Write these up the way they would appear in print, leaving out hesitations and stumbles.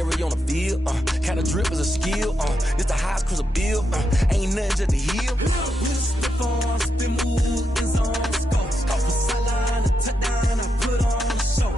scary on the field. Kinda drip is a skill. It's the highest cruise a bill. Ain't nothing just to heal. We just slip on, spin move, in zone, scope. Off the sideline, a touchdown, I put on a show.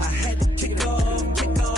I had to kick off and go.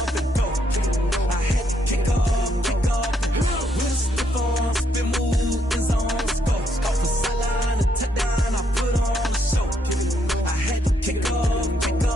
I had to kick off and go. We just slip on, spin move, in zone, scope. Off the sideline, a touchdown, I put on a show. I had to kick off and go.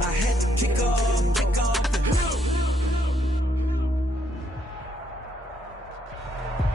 I had to kick off and go.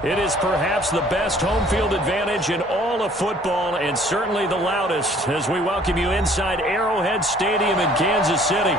It is perhaps the best home field advantage in all of football, and certainly the loudest, as we welcome you inside Arrowhead Stadium in Kansas City.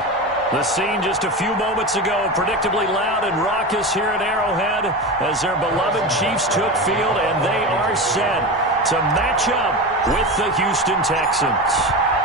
The scene just a few moments ago, predictably loud and raucous here at Arrowhead as their beloved Chiefs took field, and they are set to match up with the Houston Texans.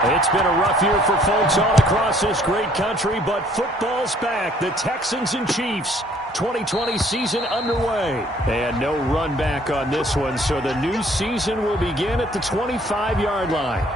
It's been a rough year for folks all across this great country, but football's back. The Texans and Chiefs, 2020 season underway. And no run back on this one, so the new season will begin at the 25-yard line.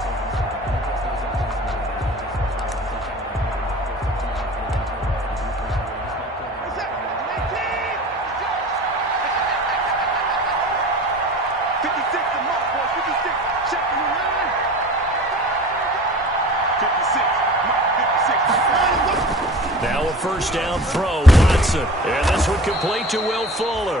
Now a first down throw, Watson. And this one complete to Will Fuller.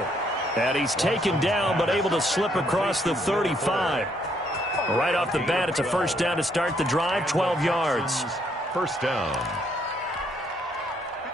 And he's taken down but able to slip across the 35. Right off the bat, it's a first down to start the drive, 12 yards. First down.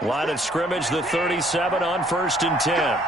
Line of scrimmage, the 37 on 1st and 10.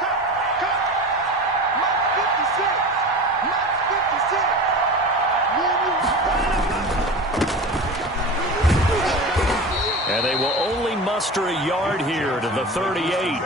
And they will only muster a yard here to the 38.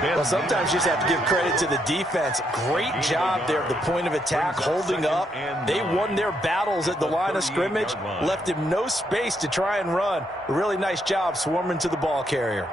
Well, sometimes you just have to give credit to the defense. Great job there at the point of attack, holding up. They won their battles at the line of scrimmage, left him no space to try and run. A really nice job swarming to the ball carrier.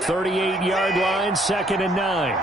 38-yard line, 2nd and 9.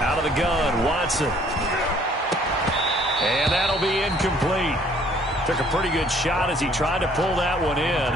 Out of the gun, Watson. And that'll be incomplete. Took a pretty good shot as he tried to pull that one in.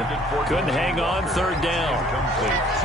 Couldn't hang on, 3rd down.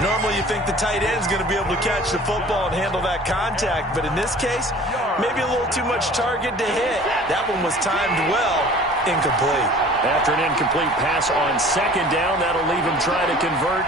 Normally you think the tight end's going to be able to catch the football and handle that contact, but in this case, maybe a little too much target to hit. That one was timed well. Incomplete. After an incomplete pass on 2nd down, that'll leave him trying to convert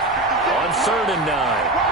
on 3rd and 9.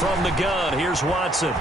From the gun, here's Watson.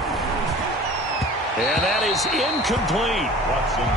And that is incomplete.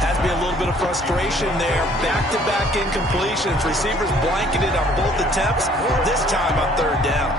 Has to be a little bit of frustration there. Back-to-back incompletions. Receivers blanketed on both attempts, this time on 3rd down.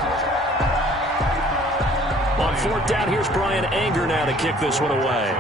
On 4th down, here's Brian Anger now to kick this one away.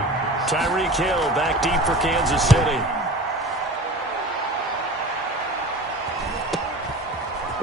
Tyreek Hill back deep for Kansas City.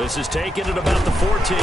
This is taken at about the 14.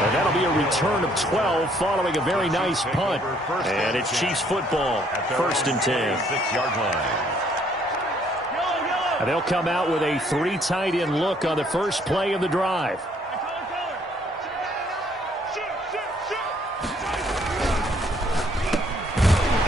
And that'll be a return of 12 following a very nice punt. And it's Chiefs football, 1st and 10. 6-yard line. And they'll come out with a 3 tight end look on the first play of the drive.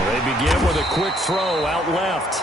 They begin with a quick throw out left.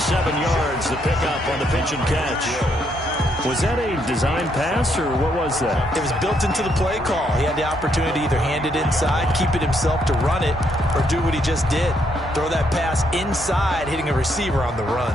7 yards, the pickup on the pitch and catch. Was that a design pass, or what was that? It was built into the play call. He had the opportunity to either hand it inside, keep it himself to run it, or do what he just did. Throw that pass inside, hitting a receiver on the run.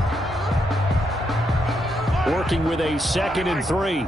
Working with a 2nd and 3. Yeah,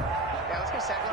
let's go second.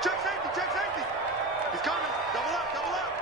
Check safety, check safety. He's coming. Double up, double up.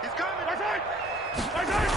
He's coming. Right side. Right side.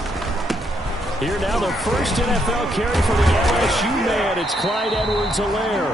Here now, the first NFL carry for the LSU man. It's Clyde Edwards-Helaire.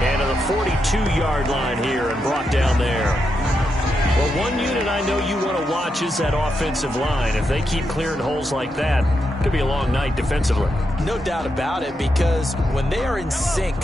And to the 42-yard line here and brought down there. Well, one unit I know you want to watch is that offensive line. If they keep clearing holes like that, it could be a long night defensively. No doubt about it, because when they are in sync,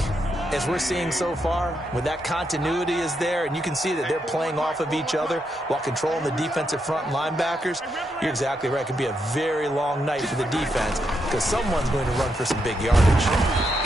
as we're seeing so far, when that continuity is there, and you can see that they're playing off of each other while controlling the defensive front and linebackers, you're exactly right. It could be a very long night for the defense because someone's going to run for some big yardage.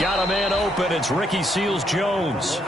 Got a man open. It's Ricky Seals-Jones.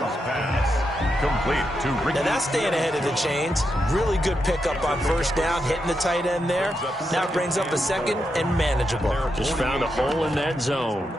Complete to Ricky. Now that's staying ahead of the chains. Really good pickup on first down, hitting the tight end there. Now it brings up a second and manageable. Just found a hole in that zone.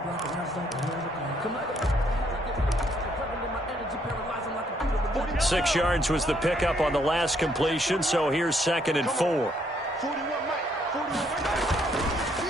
Six yards was the pickup on the last completion, so here's 2nd and 4.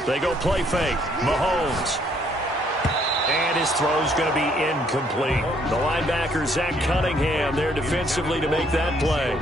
They go play fake. Mahomes. And his throw's going to be incomplete. The linebacker, Zach Cunningham, there defensively to make that play.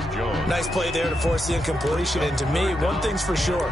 Nice play there to force the incompletion. And to me, one thing's for sure.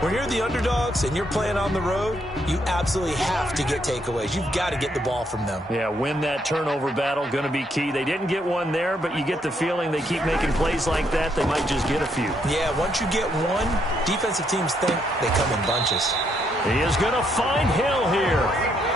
When you're the underdogs and you're playing on the road, you absolutely have to get takeaways. You've got to get the ball from them. Yeah, win that turnover battle, going to be key. They didn't get one there, but you get the feeling they keep making plays like that, they might just get a few. Yeah, once you get one, defensive teams think they come in bunches. He is going to find Hill here.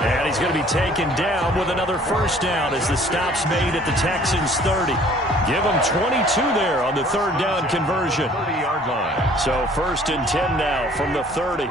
And he's going to be taken down with another first down as the stop's made at the Texans' 30. Give them 22 there on the third down conversion. 30-yard line. So 1st and 10 now from the 30.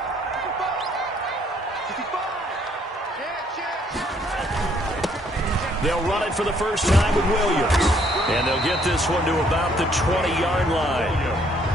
They'll run it for the first time with Williams. And they'll get this one to about the 20-yard line.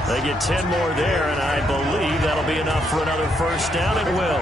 They get 10 more there, and I believe that'll be enough for another first down. It will.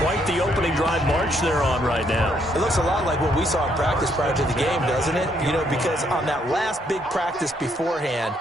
Quite the opening drive march they're on right now. It looks a lot like what we saw in practice prior to the game, doesn't it? You know, because on that last big practice beforehand,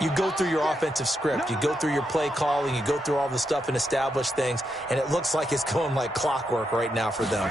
you go through your offensive script. You go through your play calling. You go through all the stuff and establish things, and it looks like it's going like clockwork right now for them.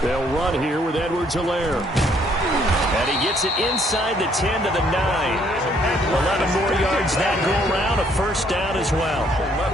They'll run here with Edwards-Helaire. And he gets it inside the 10 to the 9. 11 more yards that go around, a first down as well.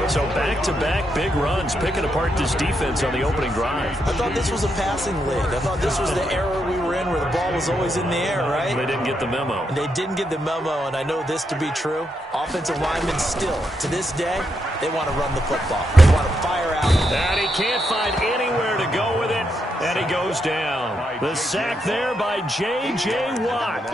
So back-to-back big runs, picking apart this defense on the opening drive. I thought this was a passing league. I thought this was the era we were in where the ball was always in the air, right? They didn't get the memo. And they didn't get the memo, and I know this to be true. Offensive linemen still, to this day, they want to run the football. They want to fire out. And he can't find anywhere to go with it, and he goes down. The sack there by J.J. Watt.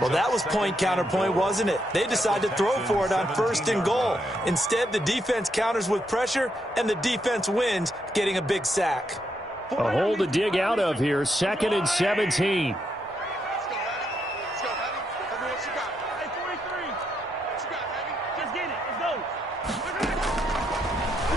Well, that was point-counterpoint, wasn't it? They decided to throw for it on 1st and goal. Instead, the defense counters with pressure, and the defense wins, getting a big sack. A hole to dig out of here, 2nd and 17.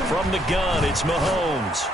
From the gun, it's Mahomes.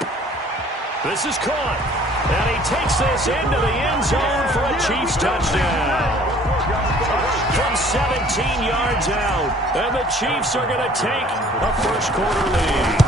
This is caught. And he takes this into the end zone for a Chiefs touchdown. From 17 yards out. And the Chiefs are going to take a first-quarter lead.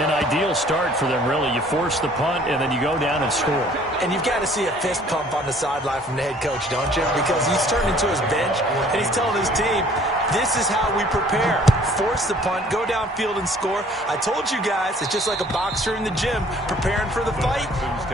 An ideal start for them, really. You force the punt, and then you go down and score. And you've got to see a fist pump on the sideline from the head coach, don't you? Because he's turned into his bench, and he's telling his team, this is how we prepare. Force the punt, go downfield and score. I told you guys, it's just like a boxer in the gym preparing for the fight.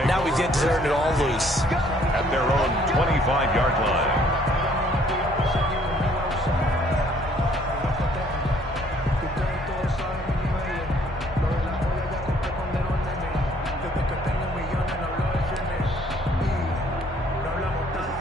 Now we get to turn it all loose. At their own 25-yard line.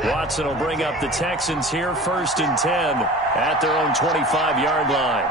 Watson will bring up the Texans here, 1st and 10 at their own 25-yard line.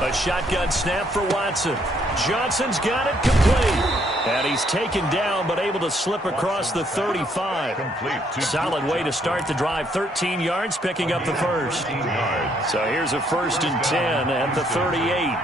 A shotgun snap for Watson. Johnson's got it complete. And he's taken down, but able to slip across the 35. Solid way to start the drive. 13 yards, picking up the first. So here's a 1st and 10 at the 38.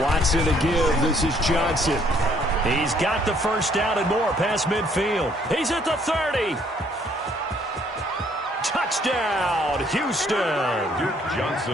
Watson to give. This is Johnson. He's got the first down and more past midfield. He's at the 30. Touchdown, Houston.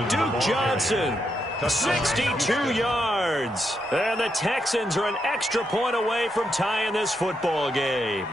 Duke Johnson. 62 yards. And the Texans are an extra point away from tying this football game.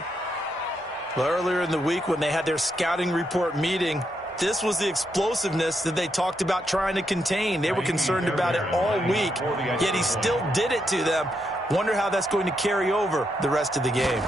Well, earlier in the week when they had their scouting report meeting, This was the explosiveness that they talked about trying to contain. They were concerned about it all week, yet he still did it to them. Wonder how that's going to carry over the rest of the game.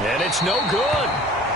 And it's no good.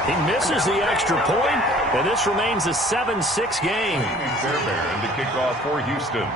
He misses the extra point, and this remains a 7-6 game. Fairbairn to kick off for Houston.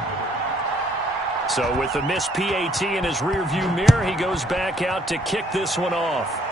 So with the missed PAT in his rearview mirror, he goes back out to kick this one off.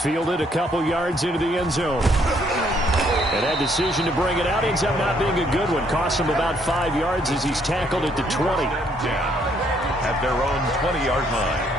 Fielded a couple yards into the end zone. And that decision to bring it out ends up not being a good one. Costs him about 5 yards as he's tackled at the 20. At their own 20-yard line.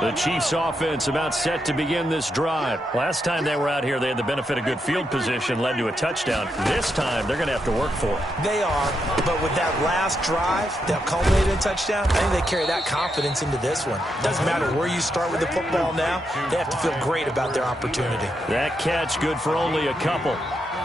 The Chiefs offense about set to begin this drive. Last time they were out here, they had the benefit of good field position, led to a touchdown. This time, they're going to have to work for it. They are, but with that last drive that culminated in a touchdown, I think they carry that confidence into this one. Doesn't matter where you start with the football now, they have to feel great about their opportunity. That catch good for only a couple.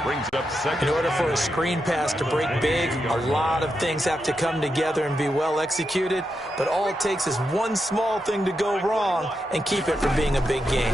Brings up second. In order for a screen pass to break big, a lot of things have to come together and be well executed, but all it takes is one small thing to go wrong and keep it from being a big game.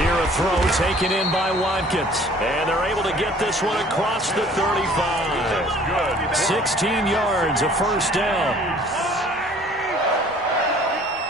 Here a throw taken in by Watkins, and they're able to get this one across the 35. 16 yards, a first down.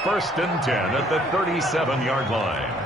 First and 10 at the 37-yard line.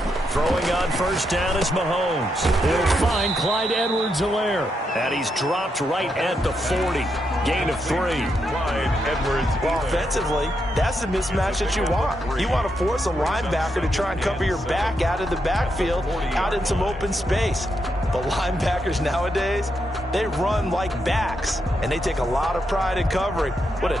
Throwing on first down is Mahomes. He'll find Clyde Edwards-Helaire. And he's dropped right at the 40. Gain of 3. Clyde Edwards-Helaire. Well, offensively, that's the mismatch that you want. You want to force a linebacker to try and cover your back out of the backfield, out in some open space. But linebackers nowadays, they run like backs, and they take a lot of pride in covering. What a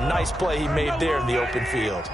nice play he made there in the open field.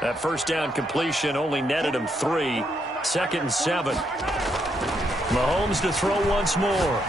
That first down completion only netted him 3. Second and 7. Mahomes to throw once more.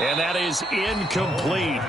And that is incomplete.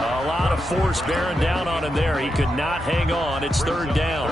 A lot of force bearing down on him there. He could not hang on. It's third down.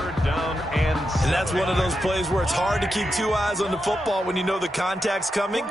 And that's one of those plays where it's hard to keep two eyes on the football when you know the contact's coming,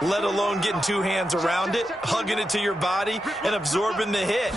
let alone getting two hands around it, hugging it to your body, and absorbing the hit.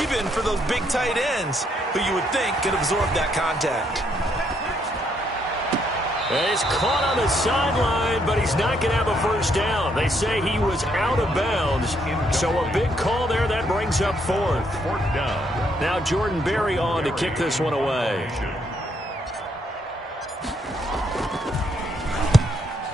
Even for those big tight ends who you would think could absorb that contact. He's caught on the sideline, but he's not going to have a first down. They say he was out of bounds, so a big call there that brings up fourth. Down. Now Jordan Berry on to kick this one away.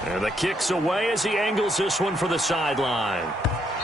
And the kick's away as he angles this one for the sideline.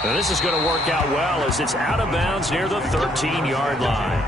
And this is going to work out well as it's out of bounds near the 13-yard line.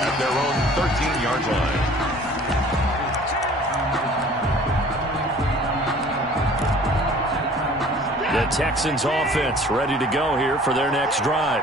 At their own 13-yard line. The Texans offense ready to go here for their next drive.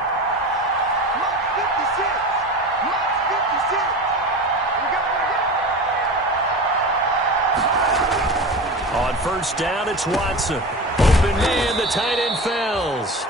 On first down, it's Watson. Open man, the tight end fails.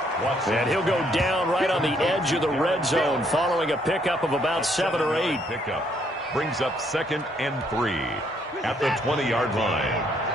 And he'll go down right on the edge of the red zone following a pickup of about 7 or 8. Pickup brings up second and 3 at the 20-yard line.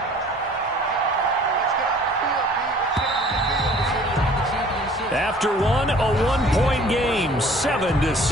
After one, a one-point game, 7-6.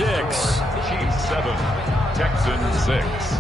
Chiefs 7, Texans 6.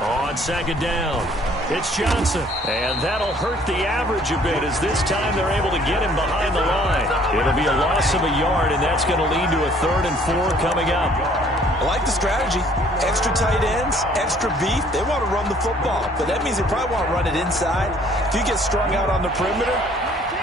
On second down, it's Johnson. And that'll hurt the average a bit as this time they're able to get him behind the line. It'll be a loss of a yard, and that's going to lead to a 3rd and 4 coming up. I like the strategy. Extra tight ends, extra beef. They want to run the football, but that means they probably want to run it inside. If you get strung out on the perimeter,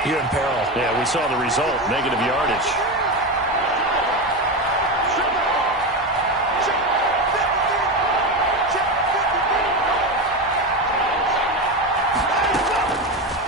you're in peril. Yeah, we saw the result, negative yardage.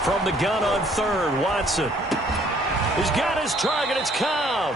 From the gun on 3rd, Watson. He's got his target. It's Cobb.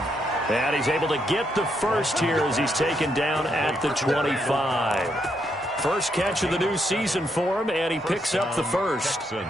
And he's able to get the first here as he's taken down at the 25. First catch of the new season for him, and he picks up the first. Texans.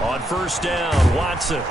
On first down, Watson.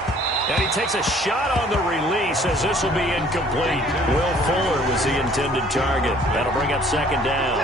And he takes a shot on the release as this will be incomplete. Will Fuller was the intended target. That'll bring up second down.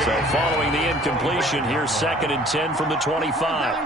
So following the incompletion, here's 2nd and 10 from the 25.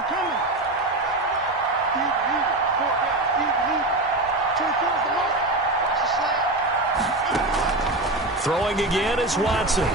Throwing again is Watson.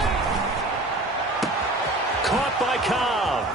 Caught by Cobb.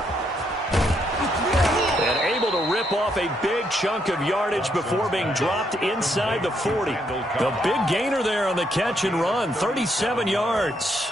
And able to rip off a big chunk of yardage before being dropped inside the 40. The big gainer there on the catch and run, 37 yards.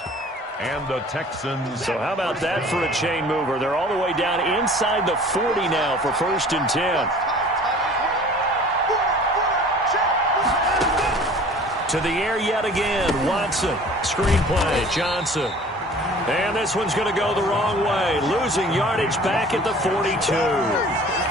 And the Texans. So how about that for a chain mover? They're all the way down inside the 40 now for 1st and 10. To the air yet again, Watson. Screen play, Johnson. And this one's going to go the wrong way. Losing yardage back at the 42.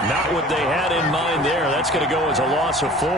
Not what they had in mind there. That's going to go as a loss of 4.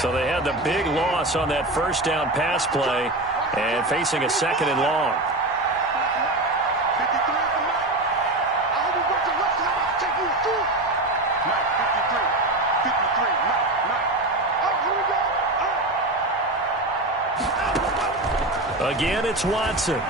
So they had the big loss on that first down pass play and facing a 2nd and long. Again, it's Watson.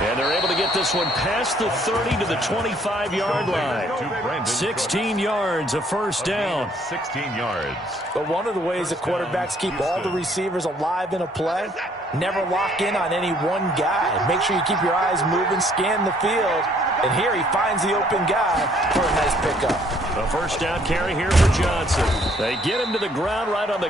And they're able to get this one past the 30 to the 25-yard line. 16 yards, a first down. 16 yards. But one of the ways that quarterbacks keep all the receivers alive in a play, never lock in on any one guy. Make sure you keep your eyes moving, scan the field. And here he finds the open guy for a nice pickup. A first down carry here for Johnson. They get him to the ground right on the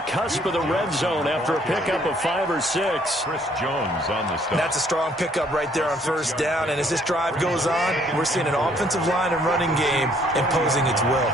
cusp of the red zone after a pickup of 5 or 6. Chris Jones on the stop. That's a strong pickup right there on first down. And as this drive goes on, we're seeing an offensive line and running game imposing its will.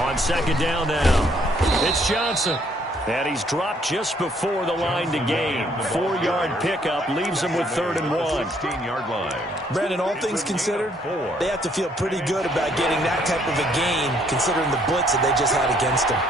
On second down now, it's Johnson. And he's dropped just before the line to gain. 4-yard pickup leaves him with 3rd and 1. 16-yard line. Brandon, all things considered, they have to feel pretty good about getting that type of a gain, considering the blitz that they just had against them.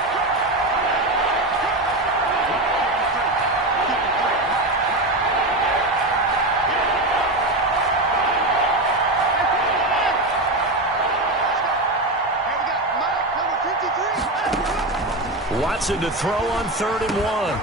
Watson to throw on 3rd and 1.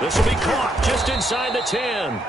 This will be caught just inside the 10.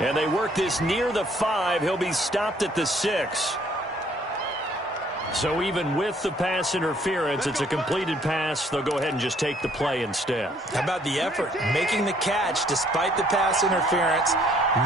And they work this near the 5. He'll be stopped at the 6. So even with the pass interference, it's a completed pass. They'll go ahead and just take the play instead. How about the effort? Making the catch despite the pass interference.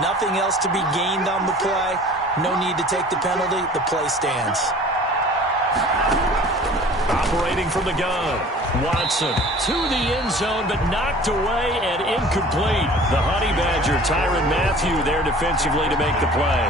Nothing else to be gained on the play. No need to take the penalty. The play stands. Operating from the gun, Watson to the end zone, but knocked away and incomplete. The Honey Badger, Tyrann Mathieu, there defensively to make the play.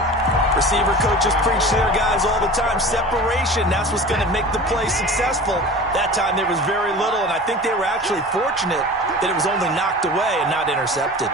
Receiver coaches preach to their guys all the time. Separation, that's what's going to make the play successful. That time there was very little, and I think they were actually fortunate that it was only knocked away and not intercepted.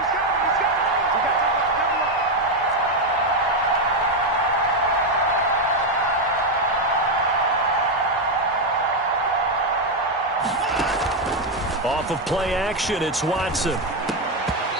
Off of play action, it's Watson.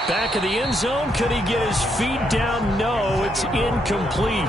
Back of the end zone, could he get his feet down? No, it's incomplete.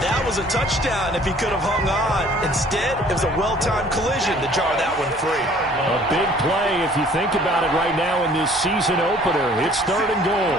That was a touchdown if he could have hung on. Instead, it was a well-timed collision to jar that one free. A big play if you think about it right now in this season opener. It's 3rd and goal.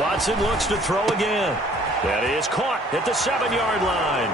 Watson looks to throw again. That is caught at the 7-yard line.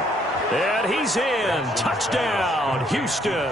And he's in. Touchdown, Houston.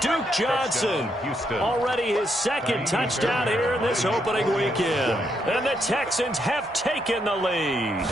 Duke Johnson. Already his second touchdown here in this opening weekend. And the Texans have taken the lead.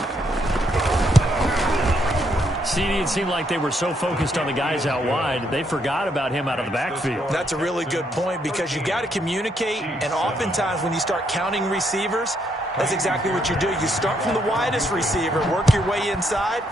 CD, it seemed like they were so focused on the guys out wide, they forgot about him out of the backfield. That's a really good point because you got to communicate, and oftentimes when you start counting receivers, that's exactly what you do. You start from the widest receiver, work your way inside.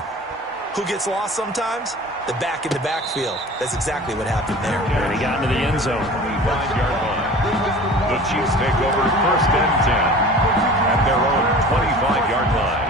Who gets lost sometimes? The back in the backfield. That's exactly what happened there. And he got into the end zone. 25-yard line. The Chiefs take over 1st and 10 at their own 25-yard line.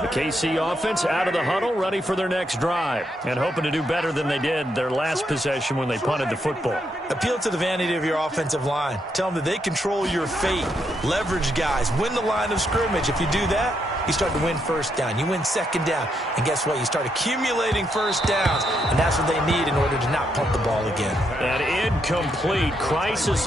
The KC offense out of the huddle, ready for their next drive, and hoping to do better than they did their last possession when they punted the football. Appeal to the vanity of your offensive line. Tell them that they control your fate. Leverage guys. Win the line of scrimmage. If you do that, you start to win 1st down. You win 2nd down. And guess what? You start accumulating 1st downs. And that's what they need in order to not pump the ball again. An incomplete. Crisis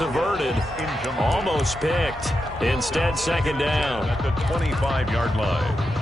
averted. Almost picked. Instead, 2nd down. At the 25-yard line.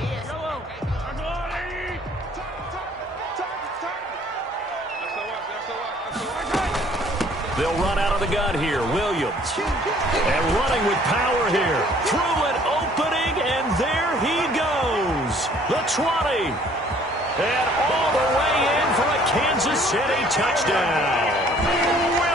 They'll run out of the gun here. Williams. And running with power here. Through an opening, and there he goes. The 20. And all the way in for a Kansas City touchdown.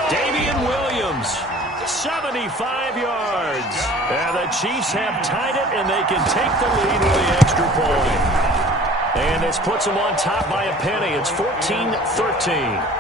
Damian Williams, 75 yards. And the Chiefs have tied it, and they can take the lead with the extra point. And this puts them on top by a penny. It's 14-13.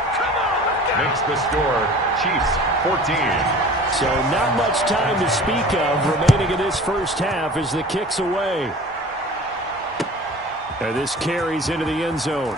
Makes the score, Chiefs 14. So not much time to speak of remaining in this first half as the kick's away. And this carries into the end zone.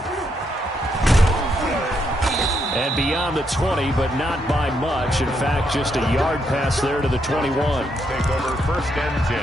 And beyond the 20, but not by much. In fact, just a yard pass there to the 21. Take over 1st and 10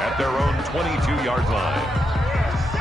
at their own 22-yard line.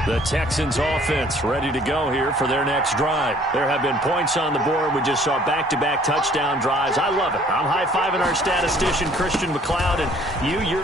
The Texans offense ready to go here for their next drive. There have been points on the board. We just saw back-to-back touchdown drives. I love it. I'm high-fiving our statistician, Christian McLeod, and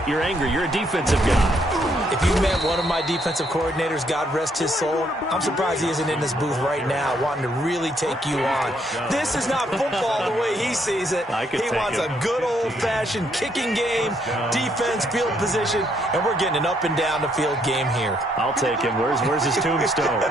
you're angry. You're a defensive guy. If you met one of my defensive coordinators, God rest his soul, I'm surprised he isn't in this booth right now wanting to really take you on. This is not football the way he sees it. He wants a good old-fashioned kicking game, defense, field position, and we're getting an up-and-down-the-field game here. I'll take him. Where's his tombstone?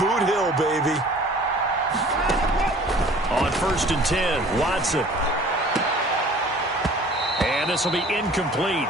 Boot Hill, baby. On 1st and 10, Watson. And this will be incomplete.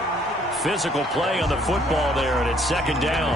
Physical play on the football there, and it's 2nd down.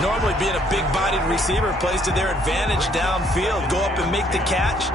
Normally being a big-bodied receiver plays to their advantage downfield. Go up and make the catch,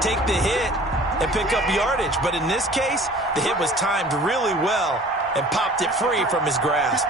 take the hit, and pick up yardage. But in this case, the hit was timed really well and popped it free from his grasp.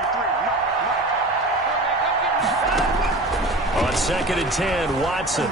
On 2nd and 10, Watson.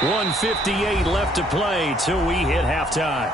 1:58 left to play till we hit halftime.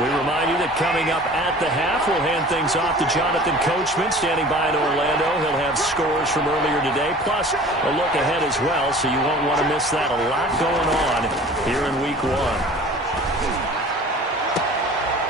We remind you that coming up at the half, we'll hand things off to Jonathan Coachman, standing by in Orlando. He'll have scores from earlier today, plus a look ahead as well, so you won't want to miss that. A lot going on here in Week 1.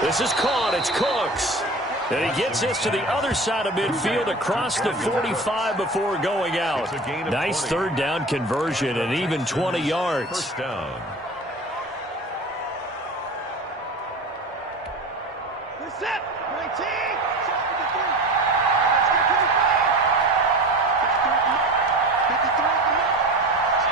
This is caught. It's Cooks. And he gets this to the other side of midfield across the 45 before going out. Nice 3rd down conversion and even 20 yards. 1st down.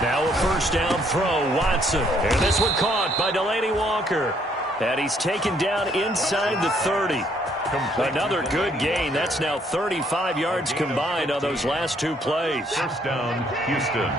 Now a 1st down throw, Watson. And this one caught by Delaney Walker. And he's taken down inside the 30. Another good gain. That's now 35 yards combined on those last 2 plays. 1st down, Houston.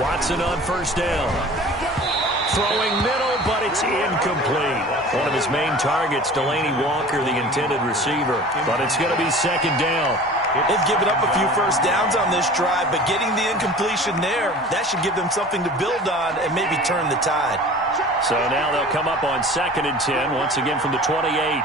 Watson on 1st down. Throwing middle, but it's incomplete. One of his main targets, Delaney Walker, the intended receiver. But it's going to be second down. They've given up a few first downs on this drive, but getting the incompletion there, that should give them something to build on and maybe turn the tide. So now they'll come up on 2nd and 10, once again from the 28.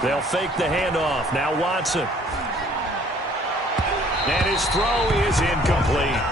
They'll fake the handoff. Now Watson. And his throw is incomplete.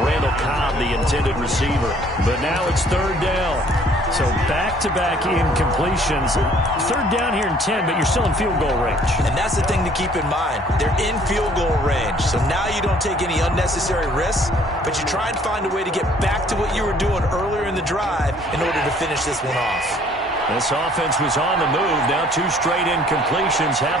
Randall Cobb, the intended receiver. But now it's 3rd down. So back-to-back incompletions. 3rd down here in 10, but you're still in field goal range. And that's the thing to keep in mind. They're in field goal range. So now you don't take any unnecessary risks, but you try and find a way to get back to what you were doing earlier in the drive in order to finish this one off. This offense was on the move. Now 2 straight incompletions have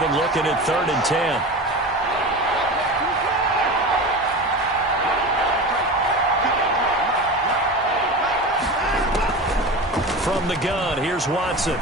them looking at 3rd and 10. From the gun, here's Watson.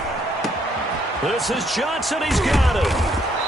This is Johnson. He's got it.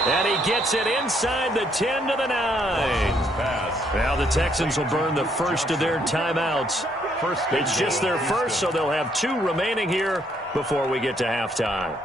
And he gets it inside the 10 to the 9. Now the Texans will burn the first of their timeouts. It's just their first, so they'll have 2 remaining here before we get to halftime.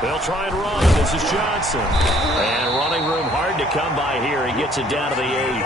They'll try and run. This is Johnson. And running room hard to come by here. He gets it down to the 8.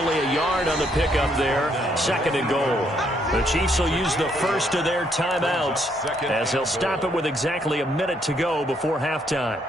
Only a yard on the pickup there. 2nd and goal. The Chiefs will use the first of their timeouts as they'll stop it with exactly a minute to go before halftime.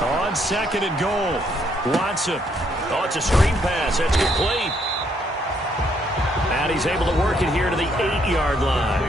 On 2nd and goal, Watson. Oh, it's a screen pass. That's complete. And he's able to work it here to the 8-yard line.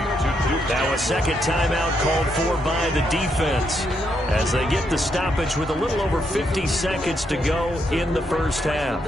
Now a second timeout called for by the defense as they get the stoppage with a little over 50 seconds to go in the first half.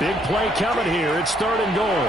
Big play coming here. It's 3rd and goal.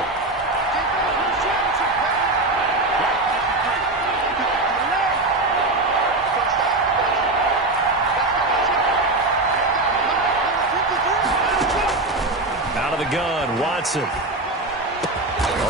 Out of the gun, Watson.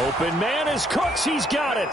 Open man is Cooks. He's got it.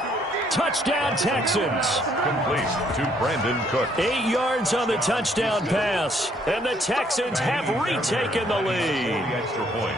Touchdown, Texans. Complete to Brandon Cooks. 8 yards on the touchdown pass. And the Texans have retaken the lead. Extra point.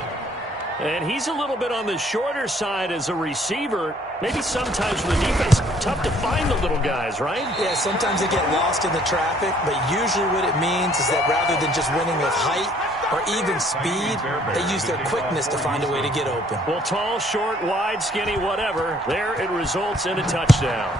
And he's a little bit on the shorter side as a receiver. Maybe sometimes for the defense, tough to find the little guys, right? Yeah, sometimes they get lost in the traffic, but usually what it means is that rather than just winning with height or even speed, they use their quickness to find a way to get open. Well, tall, short, wide, skinny, whatever, there it results in a touchdown.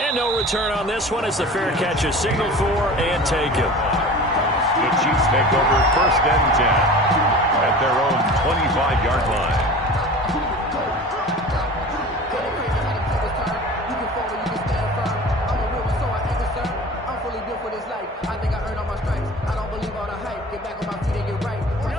And no return on this one as the fair catch is signaled for and taken. The Chiefs take over 1st and 10 at their own 25-yard line.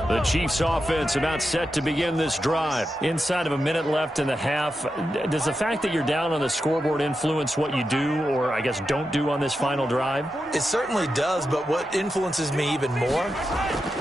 The Chiefs offense about set to begin this drive. Inside of a minute left in the half. Does the fact that you're down on the scoreboard influence what you do or, I guess, don't do on this final drive? It certainly does, but what influences me even more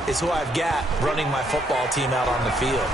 is who I've got running my football team out on the field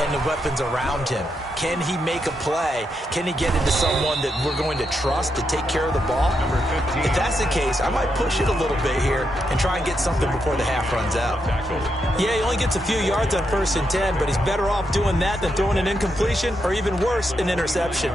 and the weapons around him. Can he make a play? Can he get into someone that we're going to trust to take care of the ball? If that's the case, I might push it a little bit here and try and get something before the half runs out. Yeah, he only gets a few yards on 1st and 10, but he's better off doing that than throwing an incompletion or even worse, an interception.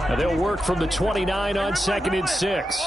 Now they'll work from the 29 on 2nd and 6.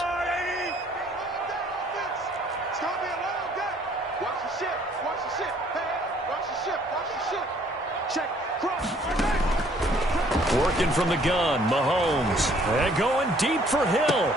Working from the gun, Mahomes. And going deep for Hill.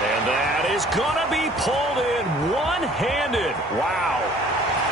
And that is going to be pulled in one-handed. Wow.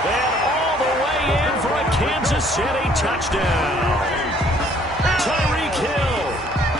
And all the way in for a Kansas City touchdown. Tyreek Hill,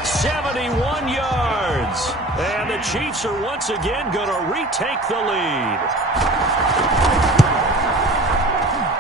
71 yards. And the Chiefs are once again going to retake the lead.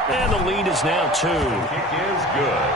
And the lead is now 2. Kick is good.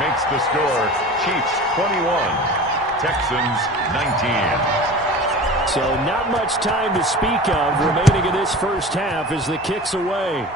Makes the score Chiefs 21, Texans 19. So not much time to speak of remaining in this first half as the kick's away.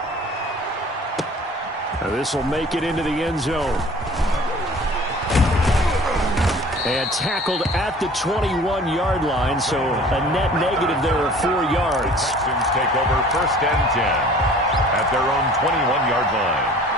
This will make it into the end zone. And tackled at the 21-yard line, so a net negative there of 4 yards. Texans take over first and 10 at their own 21-yard line.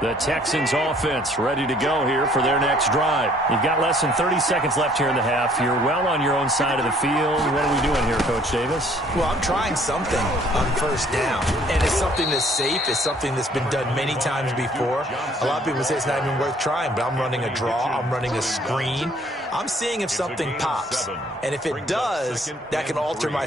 The Texans offense ready to go here for their next drive. You've got less than 30 seconds left here in the half. You're well on your own side of the field. What are we doing here, Coach Davis? Well, I'm trying something on first down. And it's something that's safe. It's something that's been done many times before. A lot of people say it's not even worth trying, but I'm running a draw. I'm running a screen. I'm seeing if something pops. And if it does, that can alter my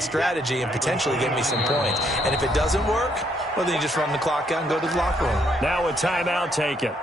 strategy and potentially get me some points. And if it doesn't work, well, then you just run the clock out and go to the locker room. Now a timeout taken.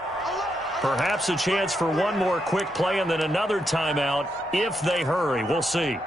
Perhaps a chance for one more quick play and then another timeout if they hurry. We'll see.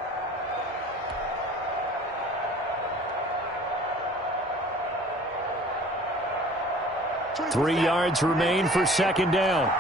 Three yards remain for second down.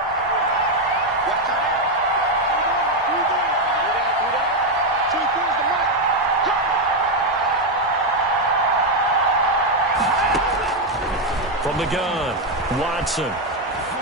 From the gun, Watson.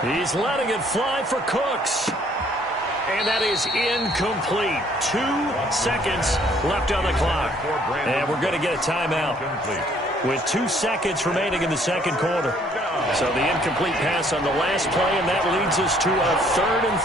He's letting it fly for Cooks. And that is incomplete. 2 seconds left on the clock. And we're going to get a timeout with 2 seconds remaining in the second quarter. So the incomplete pass on the last play, and that leads us to a 3rd and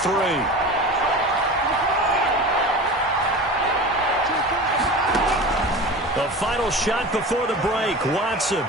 3. The final shot before the break, Watson.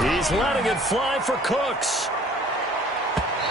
He's letting it fly for Cooks.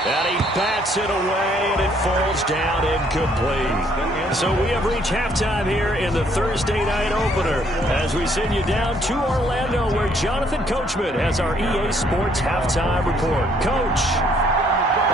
And he bats it away, and it falls down incomplete. So we have reached halftime here in the Thursday night opener as we send you down to Orlando where Jonathan Coachman has our EA Sports halftime report. Coach,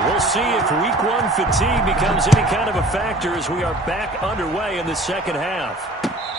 we'll see if week 1 fatigue becomes any kind of a factor as we are back underway in the second half.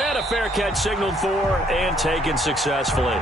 And a fair catch signaled for and taken successfully.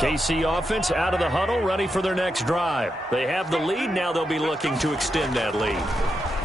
KC offense out of the huddle, ready for their next drive. They have the lead. Now they'll be looking to extend that lead.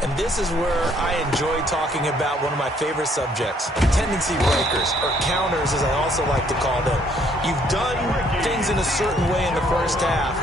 And this is where I enjoy talking about one of my favorite subjects, tendency breakers, or counters as I also like to call them. You've done things in a certain way in the first half,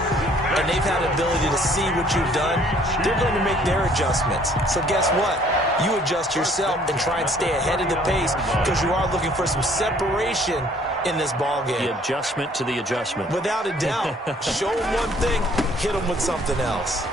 and they've had the ability to see what you've done. They're going to make their adjustments. So guess what? You adjust yourself and try and stay ahead of the pace because you are looking for some separation in this ball game. The adjustment to the adjustment. Without a doubt. Show them one thing, hit them with something else.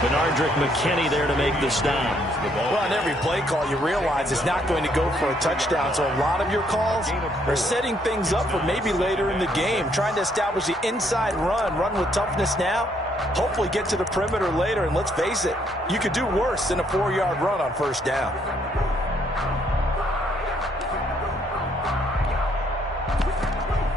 Benardrick McKinney there to make the stop. Well, on every play call, you realize it's not going to go for a touchdown. So a lot of your calls are setting things up for maybe later in the game, trying to establish the inside run with toughness now. Hopefully get to the perimeter later, and let's face it, you could do worse than a 4-yard run on first down.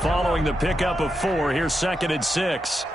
Following the pickup of 4, here's 2nd and 6.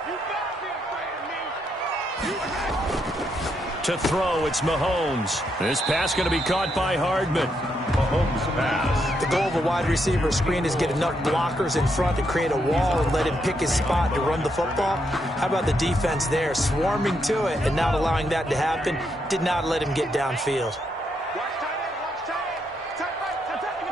To throw, it's Mahomes. This pass going to be caught by Hardman. Mahomes pass. The goal of a wide receiver screen is get enough blockers in front to create a wall and let him pick his spot to run the football. How about the defense there, swarming to it and not allowing that to happen? Did not let him get downfield.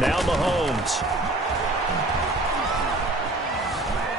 Now Mahomes.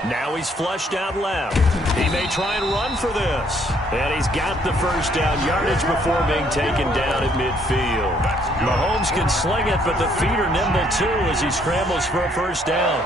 Now he's flushed out left. He may try and run for this. And he's got the first down yardage before being taken down at midfield. Mahomes can sling it, but the feet are nimble too as he scrambles for a first down.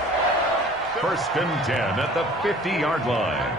1st and 10 at the 50-yard line.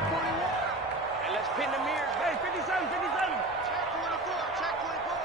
Let's pin the mirrors. Hey, 57, 57. Check 24, check 24.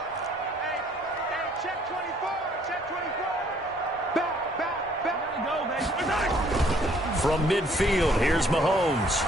Hey, check 24, check 24. Back. From midfield, here's Mahomes.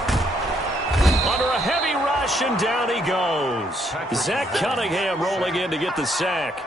Under a heavy rush, and down he goes. Zach Cunningham rolling in to get the sack.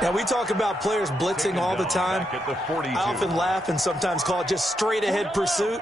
Now, we talk about players blitzing all the time. I often laugh and sometimes call it just straight-ahead pursuit.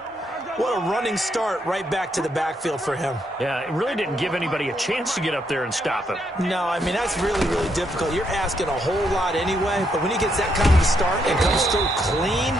What a running start right back to the backfield for him. Yeah, it really didn't give anybody a chance to get up there and stop him. No, I mean, that's really, really difficult. You're asking a whole lot anyway, but when he gets that kind of a start and comes through clean,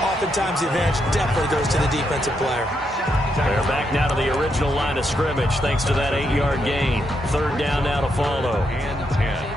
oftentimes the advantage definitely goes to the defensive player. They're back now to the original line of scrimmage thanks to that 8-yard gain. Third down now to follow. And 10.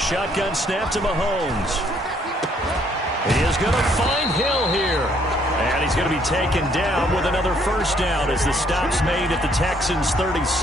Shotgun snap to Mahomes. He is going to find Hill here. And he's going to be taken down with another first down as the stop's made at the Texans' 36.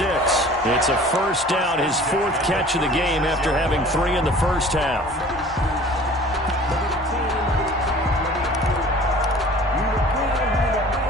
It's a first down, his fourth catch of the game after having 3 in the first half.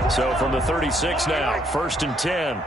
So from the 36 now, 1st and 10.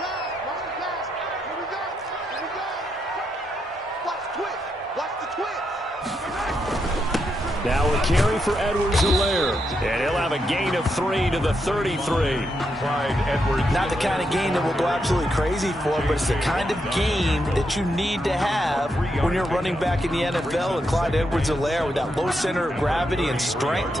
Now a carry for Edwards-Helaire, and he'll have a gain of 3 to the 33. Clyde Edwards. Not the kind of game that we'll go absolutely crazy for, but it's the kind of game that you need to have when you're running back in the NFL. And Clyde Edwards-Helaire, with that low center of gravity and strength,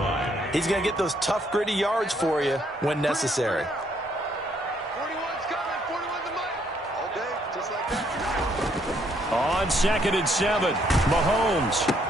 he's going to get those tough, gritty yards for you when necessary. 41's coming. 41's the money. All day, just like that. On 2nd and 7, Mahomes.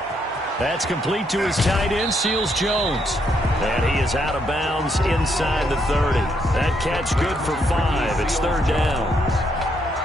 That's complete to his tight end, Seals Jones. And he is out of bounds inside the 30. That catch good for 5. It's 3rd down.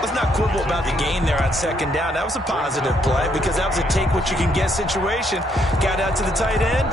Let's not quibble about the gain there on 2nd down. That was a positive play because that was a take-what-you-can-get situation. Got out to the tight end.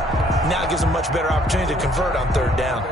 Now it gives him a much better opportunity to convert on 3rd down.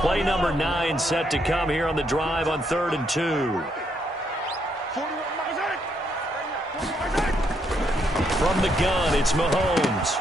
Play number 9 set to come here on the drive on 3rd and 2. From the gun, it's Mahomes.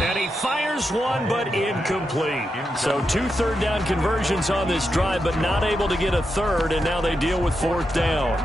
And he fires one, but incomplete. So 2 3rd down conversions on this drive, but not able to get a 3rd, and now they deal with 4th down.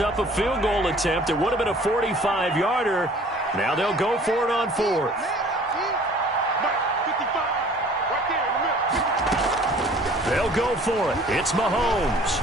Up a field goal attempt. It would have been a 45-yarder. Now they'll go for it on 4th. They'll go for it. It's Mahomes.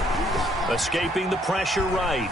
Escaping the pressure right.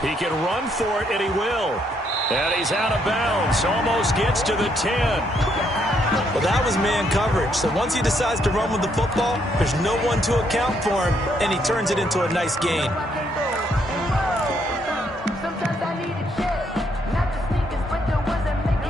He can run for it, and he will. And he's out of bounds. Almost gets to the 10. Well, that was man coverage. So once he decides to run with the football, there's no one to account for him, and he turns it into a nice gain.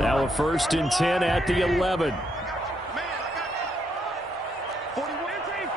Now a 1st and 10 at the 11. Man, I got 41. 15.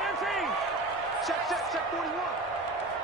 Check 41.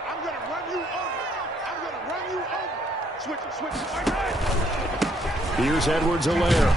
I'm going to run you over. Switch it. Here's Edwards-Helaire.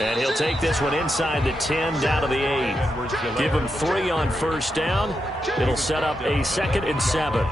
And he'll take this one inside the 10 down to the 8. Give him 3 on 1st down. It'll set up a 2nd and 7.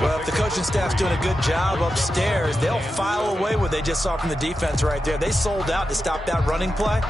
Well, if the coaching staff's doing a good job upstairs, they'll file away what they just saw from the defense right there. They sold out to stop that running play.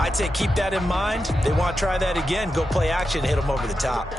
I'd say keep that in mind. They want to try that again. Go play action, hit them over the top.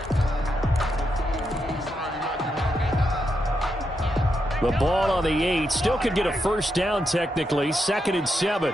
The ball on the 8. Still could get a 1st down technically. 2nd and 7.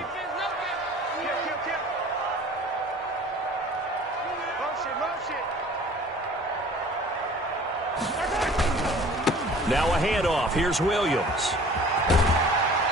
Now a handoff. Here's Williams.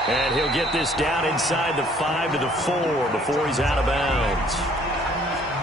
And he'll get this down inside the 5 to the 4 before he's out of bounds.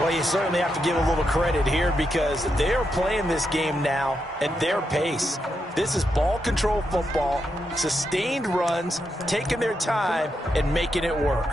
Well, you certainly have to give a little credit here because they're playing this game now at their pace. This is ball control football, sustained runs, taking their time, and making it work.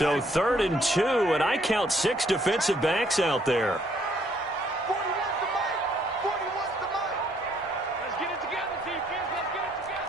So 3rd and 2, and I count 6 defensive backs out there. 41's the mic. 41's the mic. Let's get it together, defense. Let's get it together.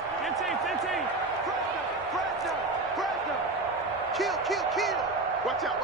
15. Kill. Watch out.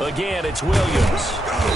Again, it's Williams.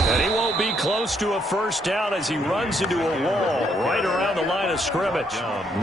And he won't be close to a first down as he runs into a wall right around the line of scrimmage.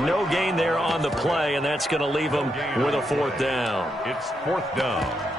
No gain there on the play, and that's going to leave him with a 4th down. It's 4th down.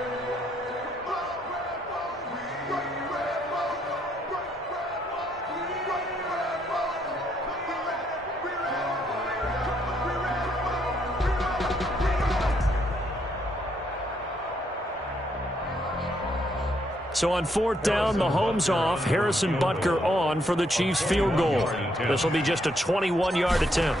So on 4th down, Mahomes off, Harrison Butker on for the Chiefs field goal. This will be just a 21-yard attempt.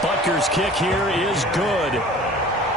Butker's kick here is good.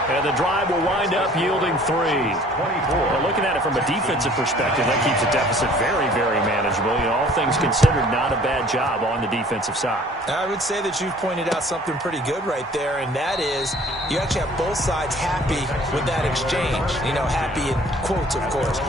And the drive will wind up yielding 3. Well, looking at it from a defensive perspective, that keeps the deficit very, very manageable. You know, all things considered, not a bad job on the defensive side. I would say that you've pointed out something pretty good right there, and that is you actually have both sides happy with that exchange. You know, happy in quotes, of course.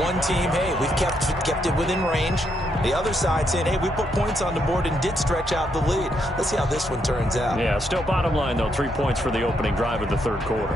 One team, hey, we've kept it within range. The other side saying, hey, we put points on the board and did stretch out the lead. Let's see how this one turns out. Yeah, still bottom line, though, 3 points for the opening drive of the 3rd quarter.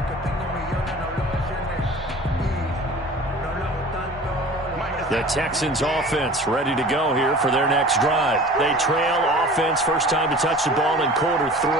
The Texans offense ready to go here for their next drive. They trail offense, first time to touch the ball in quarter 3,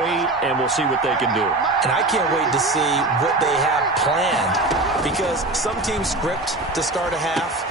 and we'll see what they can do. And I can't wait to see what they have planned, because some teams script to start a half.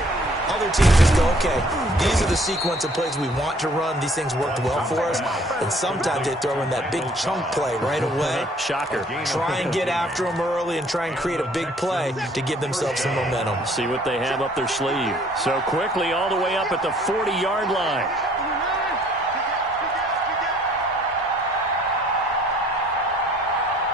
Other teams just go, okay, these are the sequence of plays we want to run. These things worked well for us. And sometimes they throw in that big chunk play right away. Shocker. Try and get after them early and try and create a big play to give themselves some momentum. See what they have up their sleeve. So quickly all the way up at the 40-yard line.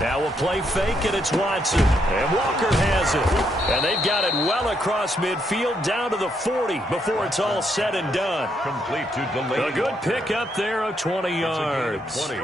Now we'll play fake, and it's Watson. And Walker has it. And they've got it well across midfield down to the 40 before it's all said and done. Complete to delay. A good pick up there of 20 yards. 20.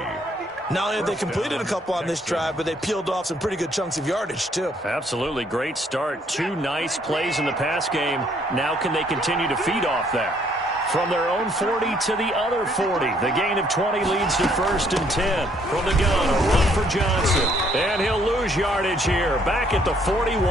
Not only have they completed a couple on this drive, but they peeled off some pretty good chunks of yardage, too. Absolutely great start. 2 nice plays in the pass game. Now can they continue to feed off that? From their own 40 to the other 40. The gain of 20 leads to 1st and 10. From the gun, a run for Johnson. And he'll lose yardage here. Back at the 41.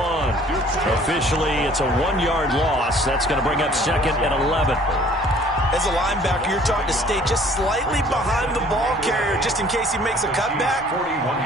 Officially, it's a 1-yard loss. That's going to bring up 2nd and 11. As a linebacker, you're taught to stay just slightly behind the ball carrier just in case he makes a cutback.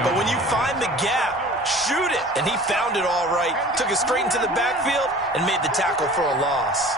But when you find the gap, shoot it. And he found it all right. Took it straight into the backfield and made the tackle for a loss.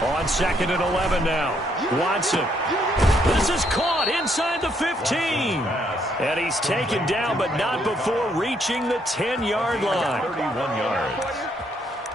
On 2nd and 11 now. Watson. This is caught inside the 15. And he's taken down, but not before reaching the 10-yard line. 31 yards.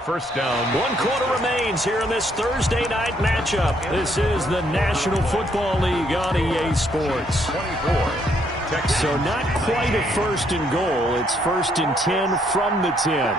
First down. 1 quarter remains here in this Thursday night matchup. This is the National Football League on EA Sports. 24. So not quite a 1st and goal. It's 1st and 10 from the 10.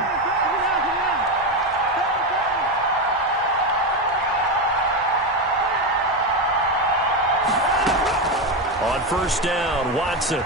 On 1st down, Watson.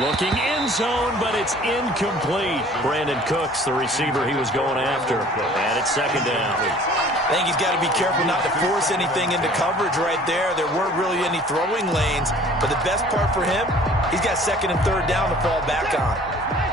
Looking end zone, but it's incomplete. Brandon Cooks, the receiver he was going after. And it's 2nd down. I think he's got to be careful not to force anything into coverage right there. There weren't really any throwing lanes. But the best part for him, he's got 2nd and 3rd down to fall back on.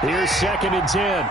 Here's 2nd and 10.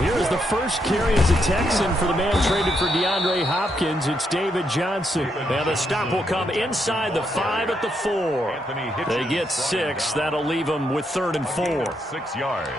Here's the first carry as a Texan for the man traded for DeAndre Hopkins. It's David Johnson. Now the stop will come inside the 5 at the 4. They get 6. That'll leave them with 3rd and 4. 6 yards.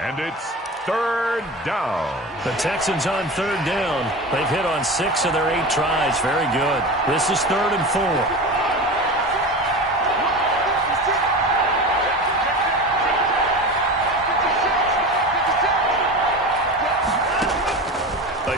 And it's 3rd down. The Texans on 3rd down. They've hit on 6 of their 8 tries. Very good. This is 3rd and 4.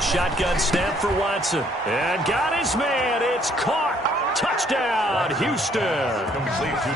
A shotgun snap for Watson. And got his man. It's caught. Touchdown, Houston. Complete to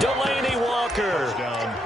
Delaney Walker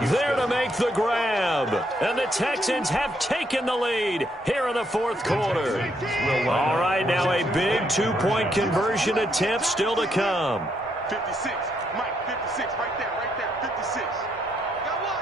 there to make the grab. And the Texans have taken the lead here in the fourth quarter. All right, now a big two-point conversion attempt still to come. 56. Mike, 56. Right there. 56. I got one.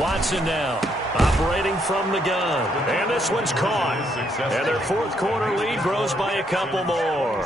Watson now operating from the gun. And this one's caught. And their fourth quarter lead grows by a couple more.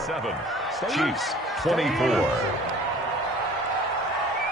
Chiefs 24.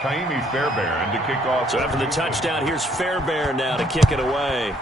Kaimi Fairbairn to kick off. So after the touchdown, here's Fairbairn now to kick it away.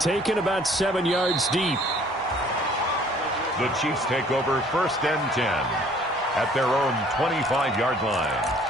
Taken about 7 yards deep. The Chiefs take over 1st and 10 at their own 25-yard line.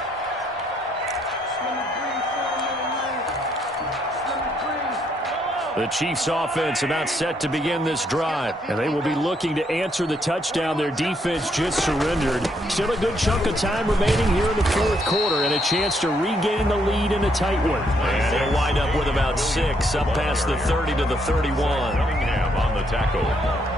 The Chiefs offense about set to begin this drive, and they will be looking to answer the touchdown their defense just surrendered. Still a good chunk of time remaining here in the fourth quarter and a chance to regain the lead in a tight one. And they'll wind up with about 6 up past the 30 to the 31. Cunningham on the tackle.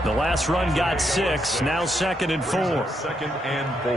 The last run got 6, now 2nd and 4. 2nd and 4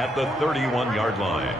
at the 31-yard line.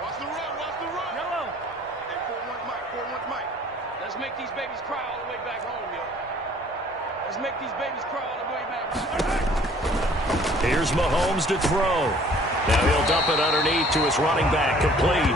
Watch the run. Yellow. Hey, 4-1 Mike. Let's make these babies cry all the way back home, yo. Let's make these babies cry all the way back home. Here's Mahomes to throw. Now he'll dump it underneath to his running back, complete.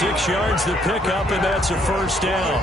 6 yards to pick up, and that's a first down.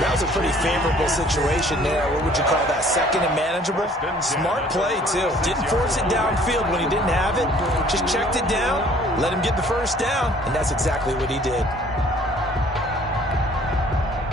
That was a pretty favorable situation there. What would you call that? 2nd and manageable? Smart play, too. Didn't force it downfield when he didn't have it. Just checked it down, let him get the first down, and that's exactly what he did.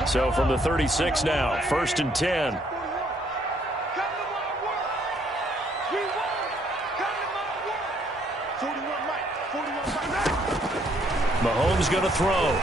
So from the 36 now, 1st and 10. Come to my work. We won. Come to my work. 41 Mike. Mahomes going to throw.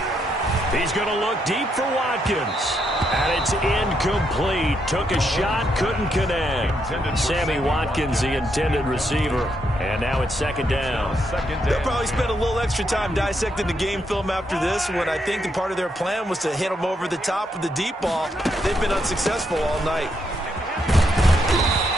He's going to look deep for Watkins. And it's incomplete. Took a shot, couldn't connect. Sammy Watkins, the intended receiver. And now it's 2nd down. They'll probably spend a little extra time dissecting the game film after this when I think the part of their plan was to hit him over the top with the deep ball. They've been unsuccessful all night.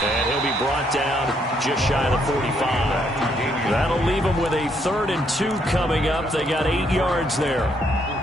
And he'll be brought down just shy of the 45. That'll leave him with a 3rd and 2 coming up. They got 8 yards there.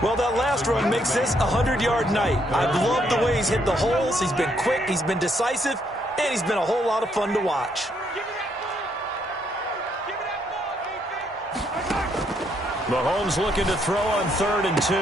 Well, that last run makes this a 100-yard night. I've loved the way he's hit the holes. He's been quick, he's been decisive, and he's been a whole lot of fun to watch. Mahomes looking to throw on 3rd and 2.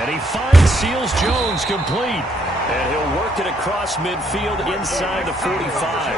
And he finds Seals Jones complete. And he'll work it across midfield inside the 45.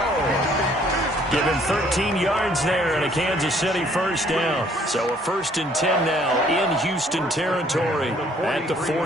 Given 13 yards there and a Kansas City first down. So a 1st and 10 now in Houston territory at the 43.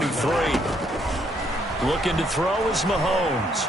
Looking to throw is Mahomes.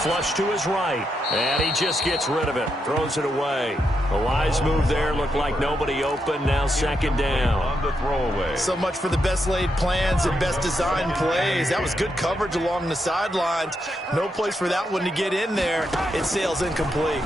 Flush to his right. And he just gets rid of it. Throws it away. A wise move there. Looked like nobody open. Now 2nd down. On the throwaway. So much for the best laid plans and best designed plays. That was good coverage along the sidelines. No place for that one to get in there. It sails incomplete.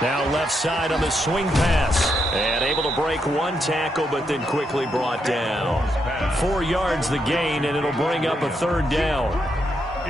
Now left side on the swing pass. And able to break one tackle, but then quickly brought down. 4 yards the gain, and it'll bring up a 3rd down.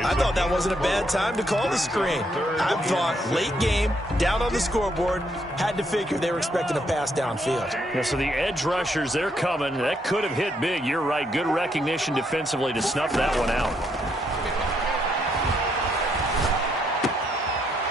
I thought that wasn't a bad time to call the screen. I thought late game, down on the scoreboard, had to figure they were expecting a pass downfield. Yeah, so the edge rushers, they're coming. That could have hit big. You're right. Good recognition defensively to snuff that one out.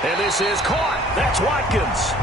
And this is caught. That's Watkins.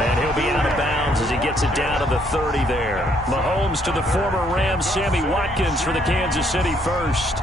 And he'll be out of bounds as he gets it down to the 30 there. Mahomes to the former Rams, Sammy Watkins for the Kansas City first.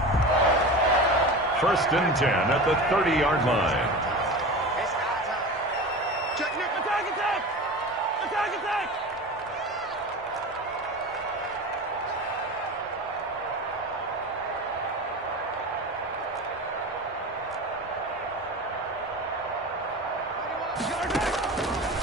1st and 10 at the 30-yard line. Check Nick. Attack.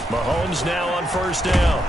Mahomes now on 1st down.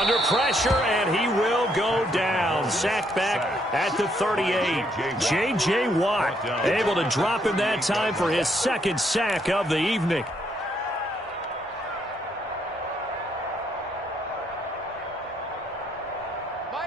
Under pressure, and he will go down. Sacked back at the 38. J.J. Watt able to drop him that time for his 2nd sack of the evening.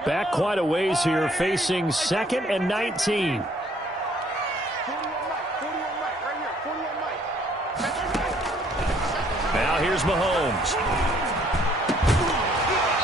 Back quite a ways here, facing 2nd and 19. Now here's Mahomes.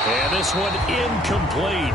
And this one incomplete.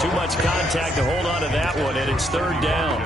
Too much contact to hold on to that one, and it's 3rd down.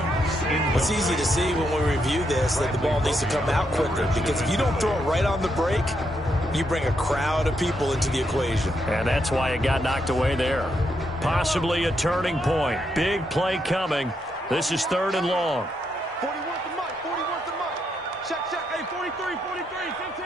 It's easy to see when we review this that the ball needs to come out quicker, because if you don't throw it right on the break, you bring a crowd of people into the equation. And that's why it got knocked away there. Possibly a turning point. Big play coming. This is 3rd and long. 41 to Mike, 41 to Mike. Check, hey, 43, 15.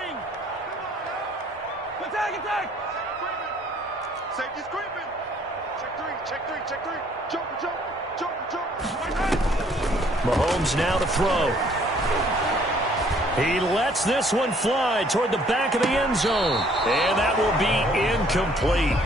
Attack. Safety's creeping. Check 3. Joker. Mahomes now to throw. He lets this one fly toward the back of the end zone. And that will be incomplete.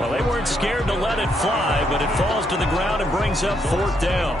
Well, they weren't scared to let it fly, but it falls to the ground and brings up 4th down.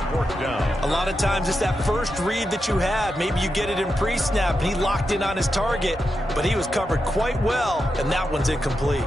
A lot of times it's that first read that you have. Maybe you get it in pre-snap, and he locked in on his target, but he was covered quite well, and that one's incomplete.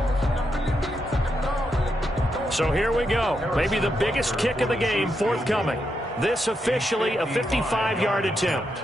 So here we go. Maybe the biggest kick of the game forthcoming. This officially a 55-yard attempt.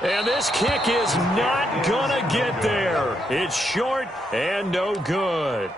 And this kick is not gonna get there. It's short and no good.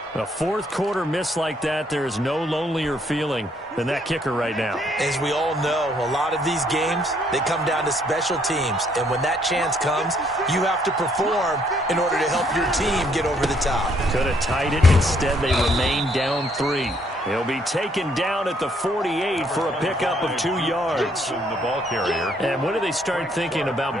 A 4th quarter miss like that, there is no lonelier feeling than that kicker right now. As we all know, a lot of these games, they come down to special teams. And when that chance comes, you have to perform in order to help your team get over the top. Could have tied it. Instead, they remain down 3. He'll be taken down at the 48 for a pickup of 2 yards. The ball carrier. And when do they start thinking about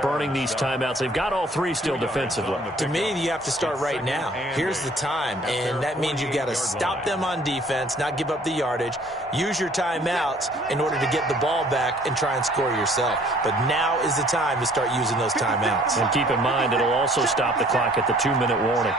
burning these timeouts? They've got all 3 still defensively. To me, you have to start right now. Here's the time, and that means you got to stop them on defense, not give up the yardage, use your timeouts in order to get the ball back and try and score yourself. But now is the time to start using those timeouts. And keep in mind, it'll also stop the clock at the 2-minute warning.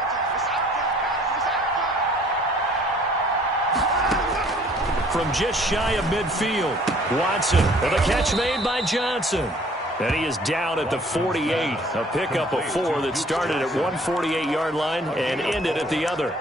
From just shy of midfield, Watson with a catch made by Johnson. And he is down at the 48. A pickup of 4 that started at 148-yard line and ended at the other.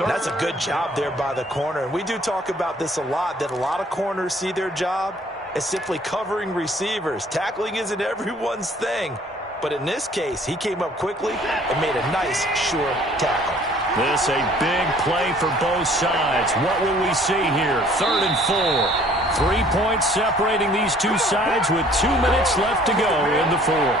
That's a good job there by the corner. And we do talk about this a lot, that a lot of corners see their job as simply covering receivers. Tackling isn't everyone's thing. But in this case, he came up quickly and made a nice, sure tackle. This a big play for both sides. What will we see here? 3rd and 4. 3 points separating these two sides with 2 minutes left to go in the 4th.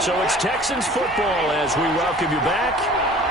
So it's Texans football as we welcome you back.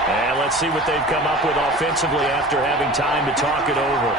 And let's see what they've come up with offensively after having time to talk it over.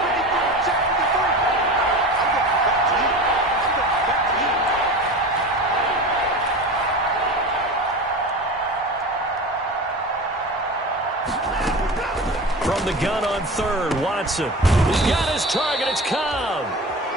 From the gun on 3rd, Watson. He's got his target. It's Cobb.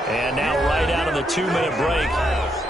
And now right out of the 2-minute break,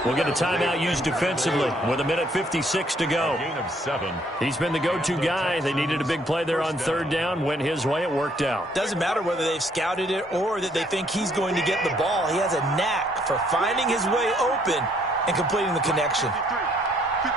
we'll get a timeout used defensively with 1:56 to go. Gain of 7. He's been the go-to guy. They needed a big play there on 3rd down. Went his way. It worked out. Doesn't matter whether they've scouted it or that they think he's going to get the ball. He has a knack for finding his way open and completing the connection. 53,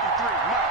Mike.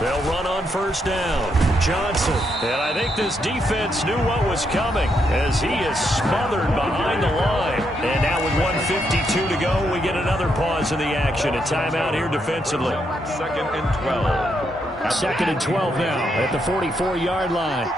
They'll run on 1st down. Johnson. And I think this defense knew what was coming as he is smothered behind the line. And now with 1:52 to go, we get another pause in the action. A timeout here defensively. 2nd and 12. 2nd and 12 now at the 44-yard line.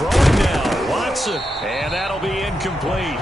Throwing now, Watson, and that'll be incomplete.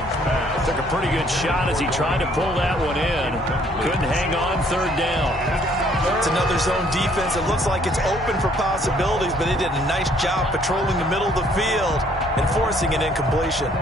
Took a pretty good shot as he tried to pull that one in. Couldn't hang on 3rd down. It's another zone defense. It looks like it's open for possibilities, but they did a nice job patrolling the middle of the field and forcing an incompletion.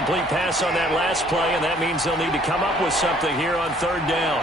incomplete pass on that last play, and that means they'll need to come up with something here on third down.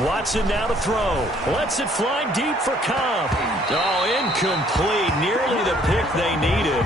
Watson now to throw. Lets it fly deep for Cobb. Oh, incomplete. Nearly the pick they needed.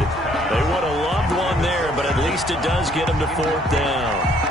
They would have loved one there, but at least it does get them to fourth down.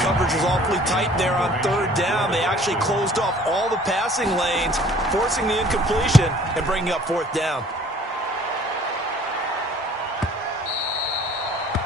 Coverage was awfully tight there on third down. They actually closed off all the passing lanes, forcing the incompletion and bringing up fourth down.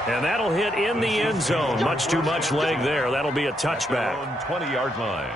And that'll hit in the end zone. Much too much leg there. That'll be a touchback. 20-yard line.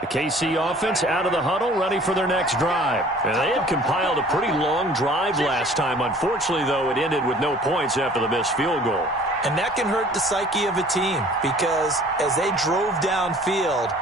The KC offense out of the huddle, ready for their next drive. And they had compiled a pretty long drive last time. Unfortunately, though, it ended with no points after the missed field goal. And that can hurt the psyche of a team because as they drove downfield,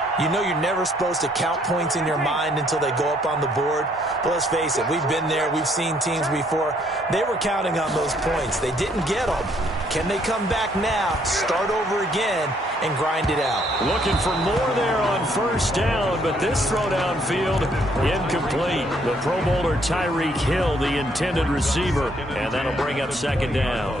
you know you're never supposed to count points in your mind until they go up on the board. But let's face it, we've been there. We've seen teams before. They were counting on those points. They didn't get them. Can they come back now, start over again, and grind it out? Looking for more there on first down, but this throw downfield, incomplete. The Pro Bowler Tyreek Hill, the intended receiver, and that'll bring up second down.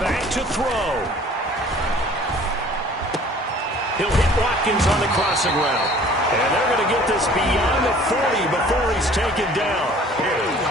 Back to throw. He'll hit Watkins on the crossing route. And they're going to get this beyond the 40 before he's taken down.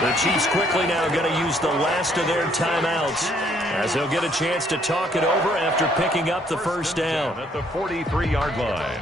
The Chiefs quickly now going to use the last of their timeouts as they'll get a chance to talk it over after picking up the first down. At the 43-yard line.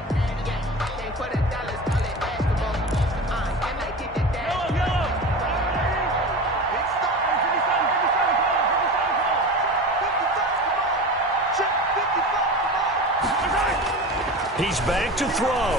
He's back to throw.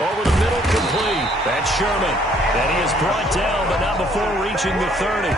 Over the middle, complete. That's Sherman. And he is brought down, but not before reaching the 30.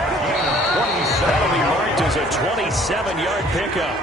That'll be marked as a 27-yard pickup.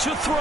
To throw.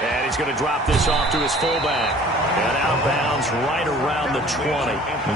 And he's going to drop this off to his fullback. And outbounds right around the 20.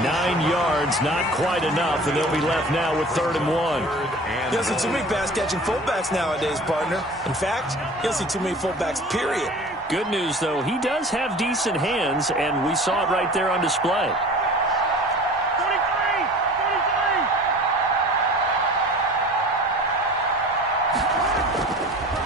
9 yards, not quite enough, and they'll be left now with 3rd and 1. You don't see too many pass-catching fullbacks nowadays, partner. In fact, you don't see too many fullbacks, period. Good news, though, he does have decent hands, and we saw it right there on display.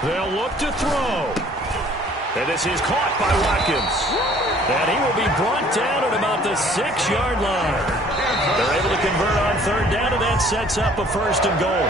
They'll look to throw. And this is caught by Watkins. And he will be brought down at about the 6-yard line. They're able to convert on 3rd down, and that sets up a 1st and goal.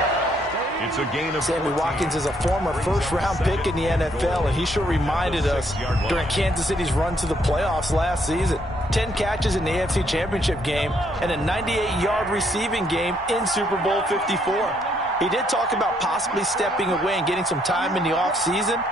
It's a gain of Sammy Watkins is a former first-round pick in the NFL, and he sure reminded us during Kansas City's run to the playoffs last season. 10 catches in the AFC Championship game and a 98-yard receiving game in Super Bowl 54. He did talk about possibly stepping away and getting some time in the offseason,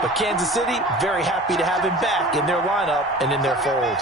but Kansas City very happy to have him back in their lineup and in their fold.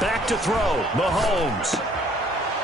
Back to throw, Mahomes.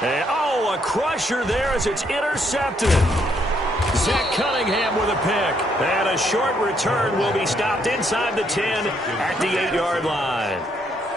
And, a crusher there as it's intercepted. Zach Cunningham with a pick. And a short return will be stopped inside the 10 at the 8-yard line.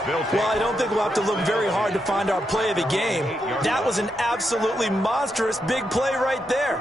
Well, I don't think we'll have to look very hard to find our play of the game. That was an absolutely monstrous big play right there.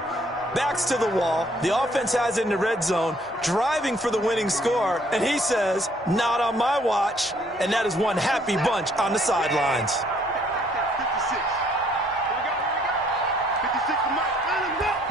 Backs to the wall. The offense has it in the red zone, driving for the winning score. And he says, not on my watch. And that is one happy bunch on the sidelines.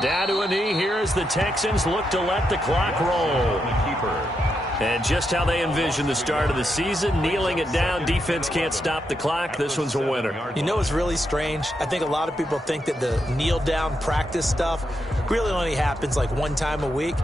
Down to a knee here as the Texans look to let the clock roll. The keeper. And just how they envisioned the start of the season, kneeling it down, defense can't stop the clock. This one's a winner. You know, it's really strange. I think a lot of people think that the kneel-down practice stuff really only happens like one time a week.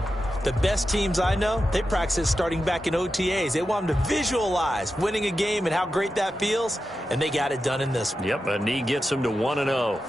The best teams I know, they practice it starting back in OTAs. They want them to visualize winning a game and how great that feels, and they got it done in this one. Yep, a knee gets them to 1-0.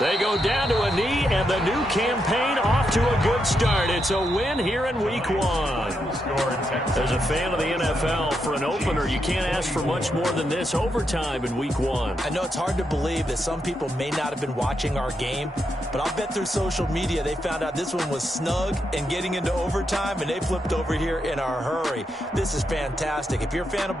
They go down to a knee, and the new campaign off to a good start. It's a win here in Week 1. As a fan of the NFL, for an opener, you can't ask for much more than this overtime in Week 1. I know it's hard to believe that some people may not have been watching our game, but I'll bet through social media they found out this one was snug and getting into overtime, and they flipped over here in a hurry. This is fantastic. If you're a fan of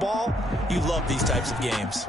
ball, you love these types of games.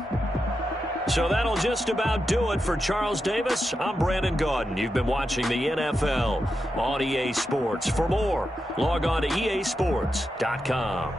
So that'll just about do it for Charles Davis. I'm Brandon Gaudin. You've been watching the NFL on EA Sports. For more, log on to easports.com.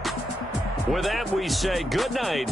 With that, we say good night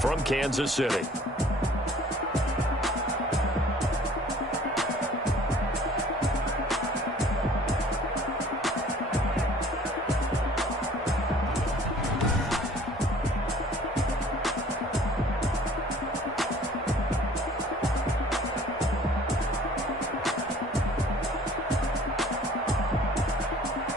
from Kansas City.